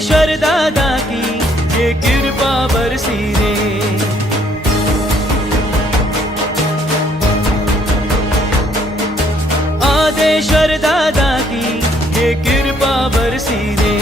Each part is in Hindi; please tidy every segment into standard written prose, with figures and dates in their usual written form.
आदेश्वर दादा की ये कृपा बरसी रे। आदेश्वर दादा की ये कृपा बरसी रे।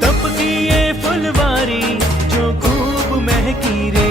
तप की ये फुलवारी जो खूब महकी रे।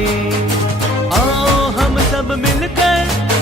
आओ हम सब मिलकर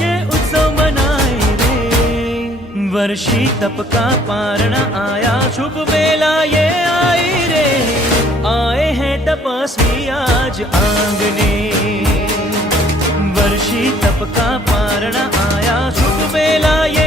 ये उत्सव मनाए रे। वर्षी तप का पारण आया, शुभ बेला ये आई रे। आए हैं तपस्वी आज आंगने। वर्षी तप का पारण आया, शुभ बेला ये